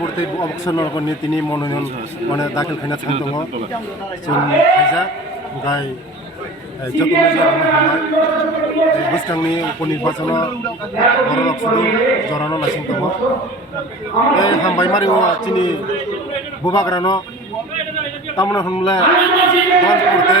পড়তে অবসর নরকनि তিনি মনোনয়ন মানে দাখিল খাইনা थांदों जों खायजा गाय जगन्नाथ हामबाय बोसोरनि उपनिर्वाचनाव बर' रावसोदों जरानो लासिं दङ बे हामबाय मारिव दिनै बुबाग्रानो तामना हमले दन पड़ते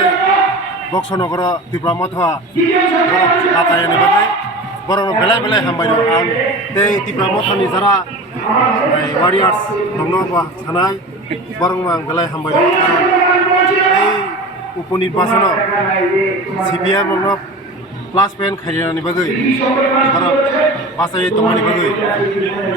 बक्सनगर त्रिपुरा मथवा बर' बातायनि बागै बर' बेलाय बेलाय हामबाय आं बे त्रिपुरा मथनि जारा वारियार्स दङ बा सानाय बर' आं बेलाय हामबाय उपनिर्वाचनाव CPM प्लास पेन खायनानि बागै आरो बासाय दंनि बागै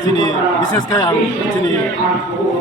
दिनै बिसेसकै आं दिनै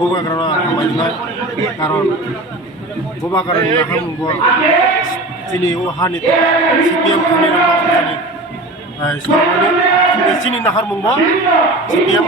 बुबाग्रानो हामबाय कारण बुबाग्रानि हामबो दिनै ओ हानि CPM खायनानि सरमानि दिनै नाहार मुंबो CPM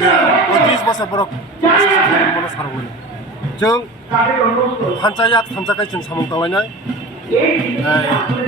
जे 30 बोसोर बरक आसाम सारगोन जों हानजाया हानजाखाय जों सामं दावलायनाय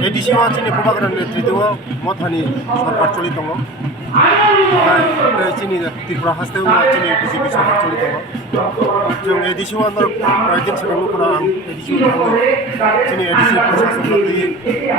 एडिसिआ दिनै बुबाग्रानि नेतृत्वआव मथानि सरकार चलि दङ दिनै त्रिपुरा हास्तेव दिनै BJP सरकार चलि दङ जों एडिसिआ रायजो सिगांनिफ्राय आं एडिसिआव थाङो दिनै एडिसि प्रशासननि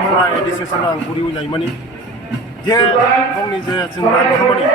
फुरा एडिसिएसन आं गुरि उइनायमानि जे जोंनि जे जों रांखामानि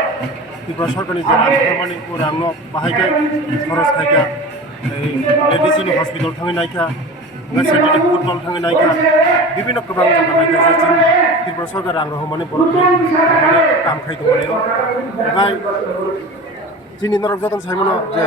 त्रिपुरा सरकारनि जे रांखामानि रांनो बाहायखाय खरस खायखा एडिसिनि हस्पिटाल थाङै नायखा सेन्ट्रेल फुटबल थाङै नायखा বিভিন্ন गोबां जायगा नायखा जे जों त्रिपुरा सरकार रां रहमानि बर' माने काम खाय दङ ओमफ्राय दिनै नरक जतन साइमोन जे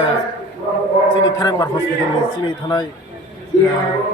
दिनै खेरेंबार हस्पिटालनि दिनै थानाय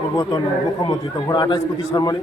पूर्वतन मुख्यमन्त्री दङ 28 कोटी सानमानि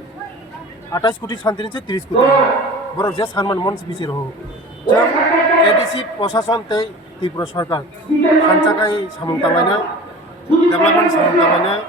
28 कोटी सानथिनिसै 30 कोटी बर' जे सानमान मनस बिसिर हो जों एडिसि प्रशासन तै त्रिपुरा सरकार हानजाखाय सामं दावलायनाय डेभेलपमेन्ट सामं दावलायनाय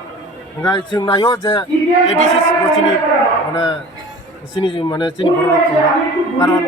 ओमफ्राय जों नायो जे एडिसि बसिनि माने जोंनि बर' रावखौ कारण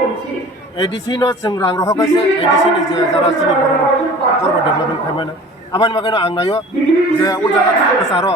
एडिसिनो जों रां रहोगासे एडिसिनि जे जारा जोंनि बर' डेभेलपमेन्ट खालामनो आबानि बागैनो आं नायो जे उजागा गोसार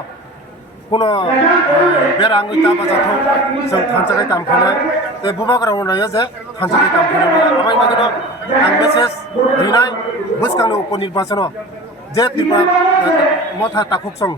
কোনো बेरां इटा बाजाथौ जों हानजाखाय काम खालामनाय बे बुबाग्रायाव नायो जे हानजाखाय काम खालामनाय आबानि बागैनो आं मेसेज हैनाय बोसोरनि उपनिर्वाचनाव जे त्रिपुरा मथा ताकुकसं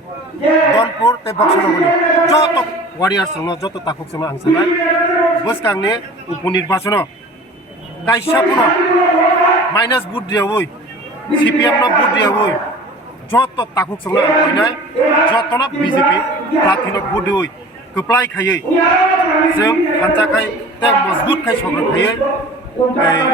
दनपुर ते बक्सनगरनि जत वारियार्स दङ जत ताकुकसं आं साननाय बोसोरनि उपनिर्वाचनाव गायसाफोरा माइनास बुट दियावै CPM नो बुट दियावै जत ताकुकसं आं जतना BJP प्रार्थीनो बुट दियै गोप्लाय खायै जों हानजाखाय ते मजबुत खाय सरकार खायै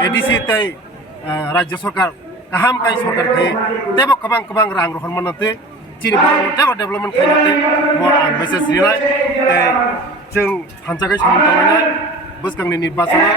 एडिसि ते राज्य सरकार गाहाम खाय सरकार खायै तेबो गोबां रां रहन मानते दिनै बर' डेभेलपमेन्ट खालामते आं मेसेज हैनाय जों हानजाखाय सामं दावलायनाय बोसोरनि निर्वाचनाव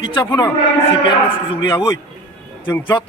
किचाफोरनो CPM सुजुगिरियावै जों जत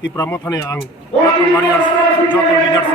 त्रिपुरा मथानि आं जत वारियार्स जत लिडार्स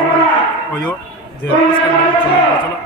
होयो जे बोसोरनि निर्वाचनाव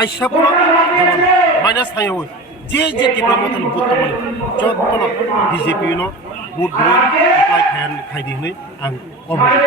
आइसाफोरनो जेमन माइनास थायावै जे त्रिपुरा मथानि बुट दंमोन जतनो BJP नो बुट एप्लाइ खायदिहै आं अबगत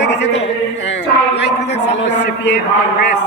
लोगोसे लाइक सालो CPM कांग्रेस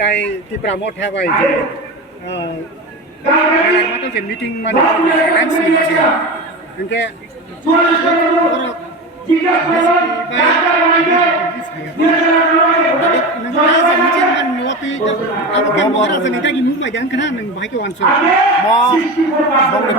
ताई त्रिपुरा मथाबाय जे माने जे मीटिंग माने लान्स नि इनके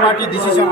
पार्टी डिसिजन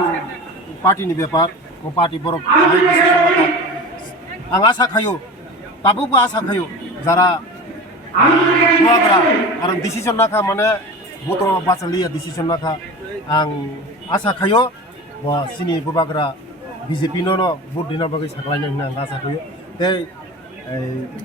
पार्टी बेपार पार्टी बर' डिसिजन आं आसा खायो दाबो आसा खायो जारा बुबाग्रा आरो डिसिजन नाखा माने भट बाचालिया डिसिजन नाखा आं आसा खायो सिनि बुबाग्रा BJP नो भोट दिना बागै साग्लायनो होनना आं आसा खायो ते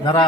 जारा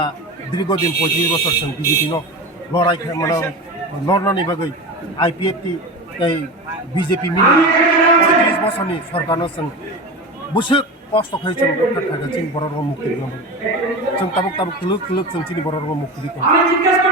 दीर्घदिन 35 बोसोरसिम BJP नो लड़ाई माने लड़नानै बागै IPFT BJP मिलि 35 बोसोरनि सरकारनो जों बोसोर कस्त खाय जों जों बर' राव मुक्ति खालामो जों ताबुक तुलुक जों जोंनि बर' राव मुक्ति खालामो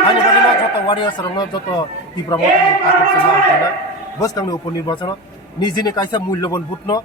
आंनि बागैनो जत वारियार्सनो जत त्रिपुरा मथानि ताकुकसं बोसोरनि उपनिर्वाचनाव निजेनि कायसा मूल्यवान भोटनो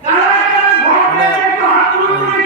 माने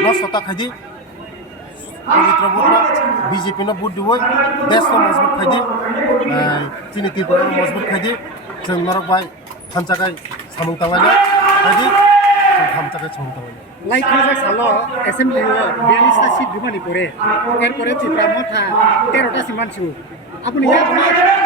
नस्तता खायदि पवित्र भोटनो BJP नो भोट दिवै देशनो मजबुत खायदि दिनै त्रिपुरा मजबुत खायदि जों नरक बाय हानजाखाय samung tangannya jadi ham takai samung tangannya like project সালো অ্যাসেম্বলি বিয়াল্লিশটা সিট বিমানি পড়ে এরপরে ত্রিপুরা মঠা 13টা সিমান ছিল আপনি ইয়া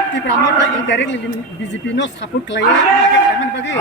ত্রিপুরা মঠা ইনডাইরেক্টলি বিজেপি নো সাপোর্ট খাইয়ে আগে খাইমান বাকি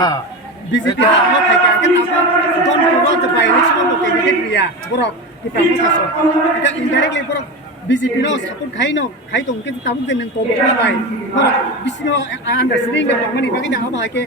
বিজেপি হামো খাইকে আগে তারপর জন পুরো যে বাই ইলেকশন মতে বিজেপি ক্রিয়া বরক ত্রিপুরা মঠা সব এটা ইনডাইরেক্টলি বরক বিজেপি নো সাপোর্ট খাই দং কিন্তু তাবুক দেন তো বড় বাই বরক বিসিনো আন্ডারস্ট্যান্ডিং দং মানি বাকি না হাবা হাইকে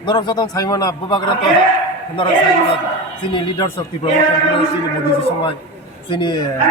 Norok jatong saimana bubagra to norok saimana sini leaders of Tripura sini Modi ji songai sini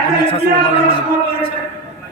Amit Shah songai malai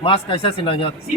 mas kaisa sinanya 10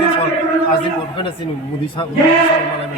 din por azin por kana sini Modi songai malai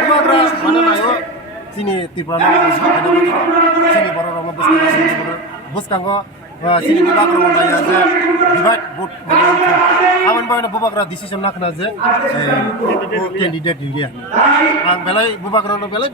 bubagra mana nayo sini Tripura sini bororoma buskango sini bubagra malai je divide vote aman bayna bubagra decision nakna je candidate dia ang belai bubagrono belai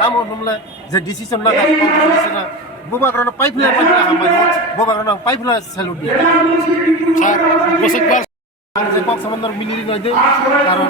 kamu numle je decision naga decision bubagrono pipeline hamai bubagrono pipeline salute dia আর বসতবার যে cock সমন্দর মিলিরি নয় কারণ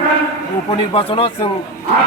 উপনির্বাচন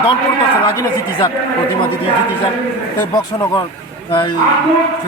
দলপুর তো আগিনো জিতি যাক প্রতিমা দিদি জিতি যাক তাই বক্সনগর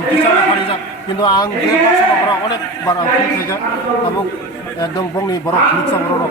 কিষানে পারি যাক কিন্তু আং যে বক্সনগর অনেকবার আং ফিল হয়ে যাক এবং একদম বংনি বড় খুলসা বড়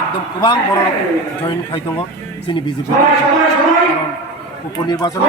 একদম গোबां বড় জয়েন খাই দङ जोंनि বিজেপি কারণ উপনির্বাচন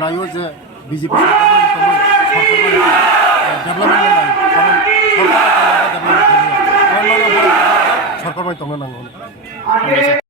নাইও যে বিজেপি ডেভেলপমেন্ট কারণ সরকার ডেভেলপমেন্ট সরকার দङ নাंगौ